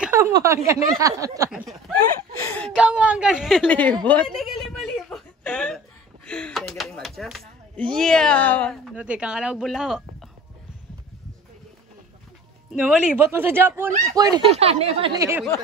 Kamu ang ganilakad. Kamu ang ganilibot. Hindi ka limalibot. Kaya galing matchas. Yeah. Nuti kang alam bulaho. No, malibot mo sa Japon. Pwede ka ni malibot.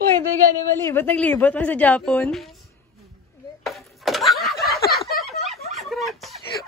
Pwede ka ni malibot. Naglibot mo sa Japon.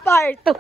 Part 2.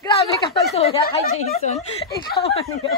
Grabe ka magtuya kay Jason. Ikaw ano yun?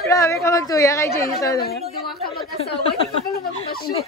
Grabe ka magtuya kay Jason. Duwa ka mag-asawa, hindi ka pala mag-shoot.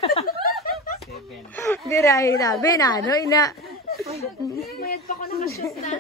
7. Birahe na. Binano, ina. Mayad pa ko naka-shoot na.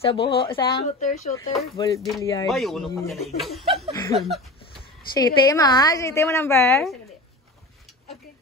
Sa buho, sa Shooter. billiard. Ba, yung uno pa yan na Shite mo, ha? Shite mo number? Okay.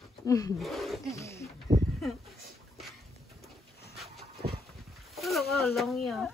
Long yan.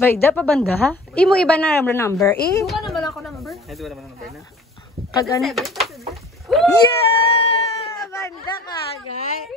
Bayda pa banda, ha? Imo iba na number, eh. Duwa naman ako number. Ay, diba naman ang number na? Kagano? Yeah! Banda ka, guys.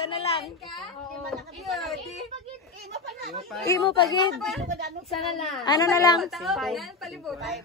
Sana lang. Imo pagid. Sana lang. Ano na lang? Palibutan.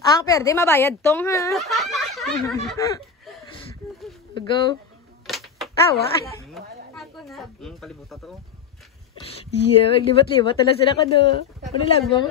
Ang perde, mabayad tong, ha? Go. Tawa. Ako na. Palibutan to. Yeah, maglibat-libat na lang sila ka do. Ano lang mo?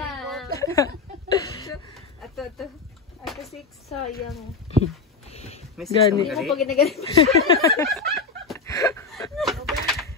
Ato. Ako 6. Sayang. May Gani. Hindi mo pa ginaganit.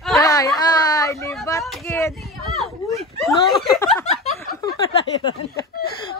Ay, libat kid. No.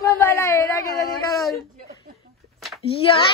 Mabalayan na kita ni Karol. Yeah!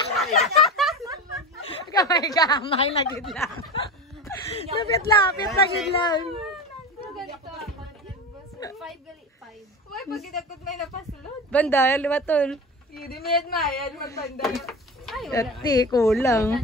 Kamay na gid lang. Lapit na gid lang. 5. Uy, pag ginagkot may napasulod. Banda, libatol. Hindi mayad mayad. Magbanda. Ati, kulang.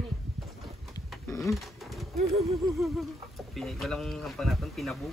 Walang hampang natin, pinabu.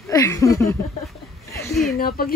Hindi na, pag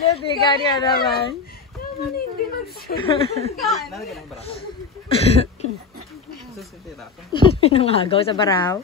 Natigan ka naman. hindi nagsunod. Nalagyan ang barako. Susunod barako. Pinangagaw sa baraw.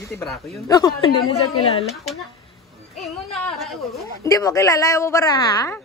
Dito yung barako yun. Hindi mo siya kilala. Ako na. Muna. Hindi mo kilala yung baraha?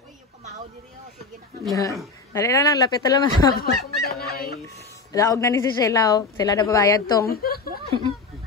Dali lang, lapit na lang. Nice. Laog na ni si Sheila, oh. Sila na babayad tong.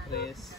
Tres.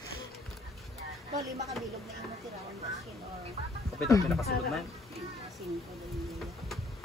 Kapit ang pinakasulod man.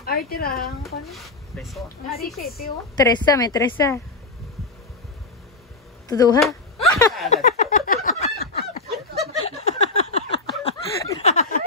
Artirang. Peso. Teresa, may Teresa. Tuduha.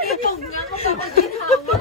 Itong nga ako pa ginhawa.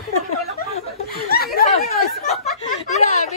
Grabe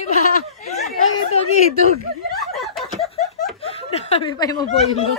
ba? Ang itog-itog. Grabe pa yung maboy mo.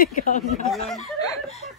Ikaw na.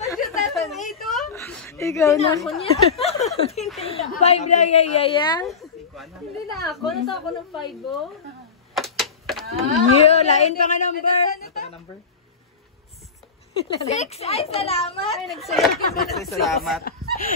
Pagkatapos ito. Ikaw na. 5 lang yaya. Hindi na ako. Nasa ako ng 5 oh. Yo, lain pa nga number. Number? 6. Ay, salamat. Ay, nagsulod ka ba ng 6? Salamat.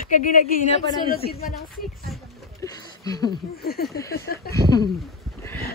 Kagina-gina pa Nagsulod naman. ka ba ng 6?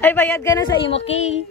Ay, bayad ka na sa imo, Kay.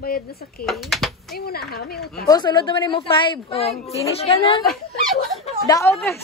Bayad na sa K. Ay, muna ha. May utang. Oh, sulod naman mo 5. Oh, finish ka na. Daog na.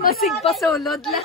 Masig pa sulod lang.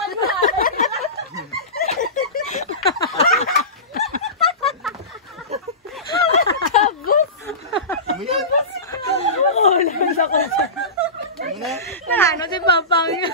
Oh, lang sa ko. Ano si Pampang niya?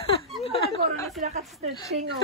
Nagkaroon na sila ka-stretching oh.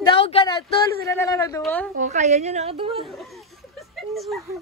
Daog ka na, tol. Sila na lang nagduwa. Oh, kaya nyo na ito.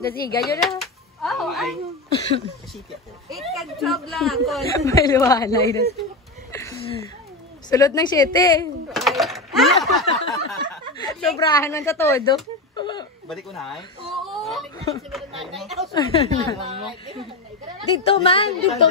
Dasiga yun na. Oh, ay. 8 kag-job lang ako. May luwanay na. Sulod ng 7. Sobrahan man sa todo. Balik ko na ay. Oo. Dito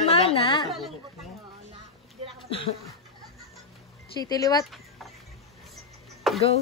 man na. City liwat. Go.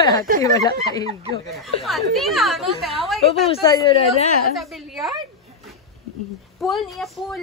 Ate, wala kayo. Go. Ate na, ano ka? Pupusa yun na. Sa billiard? Pool niya, pool.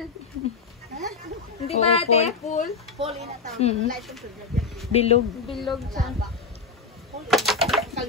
Hindi Oo, ba ate? pool. Pool. Bilog. Bilog siya.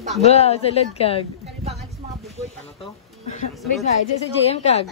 Wow, salad kag. Ano to? Wait nga, sa JM kag.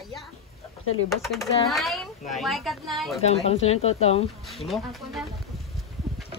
Sa libas kag sa... 9. Why kat 9? Gampang silang totong. Imo? Ako na.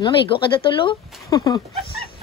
Namigo ka da tulo.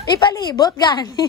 Ipalibot gani.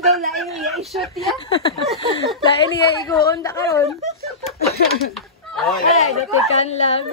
Daw na iya i-shoot ya. Dahil niya iguon da karon. Oy. Ay, datikan lang.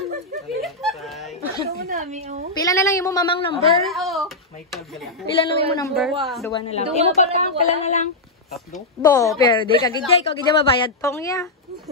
Ito na mi oh. Pila na lang imo mamang number? Oo. May 12 gala. Pila na imo number? Duwa na lang. Imo pa pa, pila na lang. Tatlo? Bo, pero di ka gidjay ko gidya mabayad tong ya.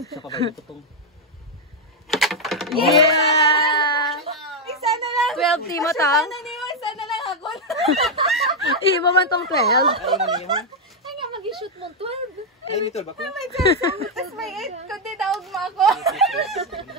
Sa kabay ko tong. Yeah! Isa na lang. 12 timo ta. Ano niyo? Isa na lang ako. Imo man tong 12. Ay, nani mo? Ay nga mag-shoot mo 12. Ay, may 12 ako. Tapos may 8 kundi daog mo ako.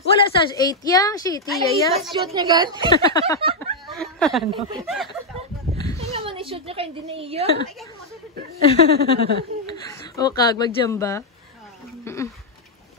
Wala sa 8 ya, shitty ya. Shoot niya gan. Ay nga man i-shoot niya kaya hindi na iyo. O kag magjamba.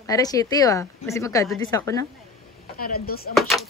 Para shitty wa. Kasi magkadudis ako na. Para dos ang shoot.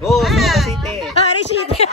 Oh, sa city. Para shitty.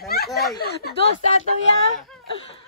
Dani kay. Dos ato ya.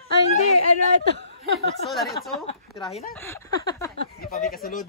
Ay, hindi. Ano ito? Utso, dani utso. Tirahin na. Di pa may kasulod.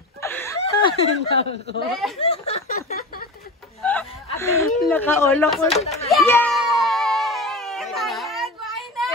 Nakaolok ko. Yay! Ay, ka na.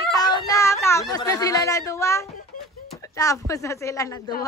Ikaw na. Tapos na sila na duwa. Tapos na sila na duwa.